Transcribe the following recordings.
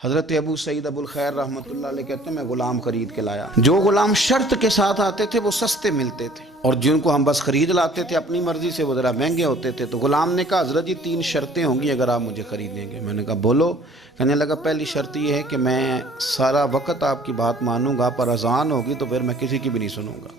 حضرت ابو سعید ابو الخیر رحمۃ اللہ علیہ کہتے ہیں میں غلام خرید کے لایا. جو غلام شرط کے ساتھ آتے تھے وہ سستے ملتے تھے، اور جن کو ہم بس خرید لاتے تھے اپنی مرضی سے وہ ذرا مہنگے ہوتے تھے. تو غلام نے کہا حضرت جی 3 شرطیں ہوں گی اگر آپ مجھے خریدیں گے. میں نے کہا بولو. کہنے لگا پہلی شرط یہ ہے کہ میں سارا وقت آپ کی بات مانوں گا، پر اذان ہوگی تو پھر میں کسی کی بھی نہیں سنوں گا،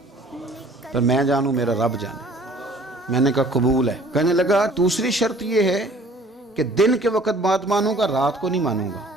پر میں جانوں میرا رب جانے. میں نے کہا قبول ہے. کہنے لگا دوسری شرط یہ ہے کہ دن کے وقت بات مانوں گا، رات کو نہیں مانوں گا.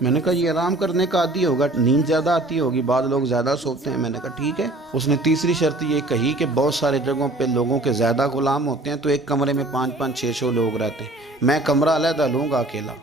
میں نے کہا یہ آرام کرنے کا عادی ہوگا، نیند زیادہ آتی ہوگی، بعض لوگ زیادہ سوتے ہیں. میں نے کہا ٹھیک ہے. اس نے تیسری شرط یہ کہی کہ بہت سارے جگہوں پہ لوگوں کے زیادہ غلام ہوتے ہیں تو ایک کمرے میں 5-5 600 لوگ رہتے ہیں. میں کمرہ علیحدہ لوں گا اکیلا،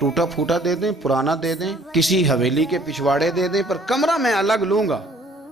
ٹوٹا پھوٹا دے دیں، پرانا دے دیں، کسی حویلی کے پچھواڑے دے دیں، پر کمرہ میں الگ لوں گا.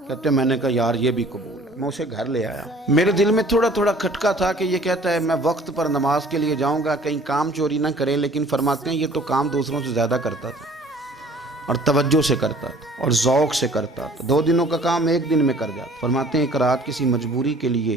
کہتے میں نے کہا یار یہ بھی قبول ہے. میں اسے گھر لے آیا. میرے دل میں تھوڑا تھوڑا کھٹکا تھا کہ یہ کہتا ہے میں وقت پر نماز کے لیے جاؤں گا، کہیں کام چوری نہ کرے، لیکن فرماتے ہیں یہ تو کام دوسروں سے زیادہ کرتا تھا اور توجہ سے کرتا تھا اور ذوق سے کرتا تھا. 2 دنوں کا کام 1 دن میں کر جاتا. فرماتے ہیں ایک رات کسی مجبوری کے لیے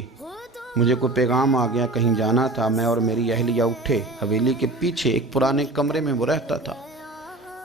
مجھے کوئی پیغام آ گیا، کہیں جانا تھا. میں اور میری اہلیہ اٹھے، حویلی کے پیچھے ایک پرانے کمرے میں وہ رہتا تھا.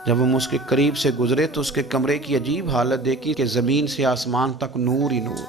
جب ہم اس کے قریب سے گزرے تو اس کے کمرے کی عجیب حالت دیکھی کہ زمین سے آسمان تک نور ہی نور.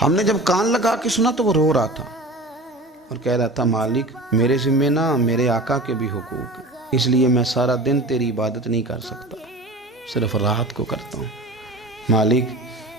ہم نے جب کان لگا کے سنا تو وہ رو رہا تھا اور کہہ رہا تھا مالک میرے ذمہ نہ میرے آقا کے بھی حقوق ہیں، اس لیے میں سارا دن تیری عبادت نہیں کر سکتا، صرف رات کو کرتا ہوں. مالک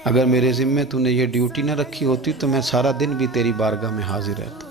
اگر میرے ذمہ تو نے یہ ڈیوٹی نہ رکھی ہوتی تو میں سارا دن بھی تیری بارگاہ میں حاضر رہتا،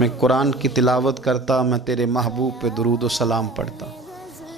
میں قرآن کی تلاوت کرتا، میں تیرے محبوب پہ درود و سلام پڑھتا،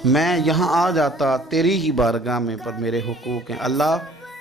میں یہاں آ جاتا تیری ہی بارگاہ میں، پر میرے حقوق ہیں. اللہ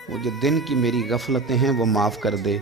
وہ جو دن کی میری غفلتیں ہیں وہ معاف کر دے.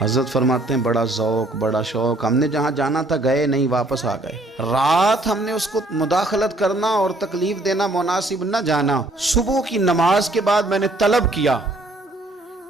حضرت فرماتے ہیں بڑا ذوق بڑا شوق. ہم نے جہاں جانا تھا گئے نہیں، واپس آ گئے. رات ہم نے اس کو مداخلت کرنا اور تکلیف دینا مناسب نہ جانا. صبح کی نماز کے بعد میں نے طلب کیا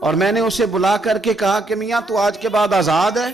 اور میں نے اسے بلا کر کے کہا کہ میاں تو آج کے بعد آزاد ہے،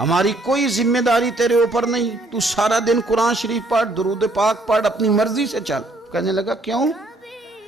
ہماری کوئی ذمہ داری تیرے اوپر نہیں، تو سارا دن قرآن شریف پڑھ، درود پاک پڑھ، اپنی مرضی سے چل. کہنے لگا کیوں؟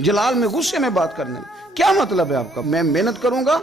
جلال میں غصے میں بات کرنے لگا. کیا مطلب ہے آپ کا؟ میں محنت کروں گا،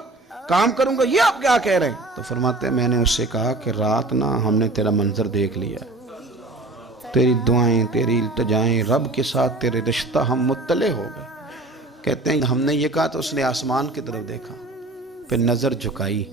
کام کروں گا، یہ آپ کیا کہہ رہے ہیں؟ تو فرماتے ہیں میں نے اس سے کہا کہ رات نا ہم نے تیرا منظر دیکھ لیا، تیری دعائیں تیری التجائیں، رب کے ساتھ تیرے رشتہ ہم مطلع ہو گئے. کہتے ہیں ہم نے یہ کہا تو اس نے آسمان کی طرف دیکھا، پھر نظر جھکائی.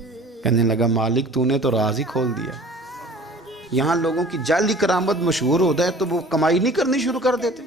کہنے لگا مالک تو نے تو راز ہی کھول دیا. یہاں لوگوں کی جعلی کرامت مشہور ہوتا ہے تو وہ کمائی نہیں کرنی شروع کر دیتے،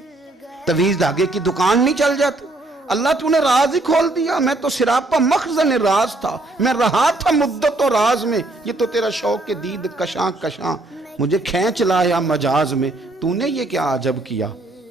تویز دھاگے کی دکان نہیں چل جاتی. اللہ تو نے راز ہی کھول دیا. میں تو سراپا مخزن راز تھا، میں رہا تھا مدت و راز میں، یہ تو تیرا شوق کے دید کشاں کشاں مجھے کھینچ لایا مجاز میں. تو نے یہ کیا عجب کیا،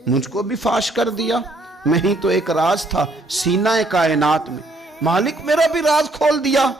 مجھ کو بھی فاش کر دیا. میں ہی تو ایک راز تھا سینہ کائنات میں، مالک میرا بھی راز کھول دیا.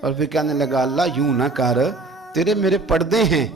اور پھر کہنے لگا اللہ یوں نہ کر، تیرے میرے پردے ہیں،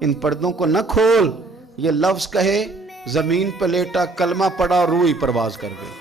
ان پردوں کو نہ کھول. یہ لفظ کہے زمین پہ لیٹا، کلمہ پڑا، روح پرواز کر گئی.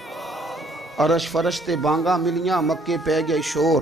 عرش فرشتے بانگا ملیاں، مکے پہ گئے شور.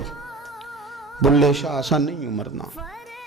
بلے شاہ اسا نہیں مرنا،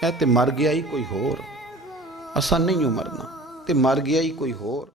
اے تے مر گیا ہی کوئی ہور. اسا نہیں مرنا تے مر گیا ہی کوئی ہور.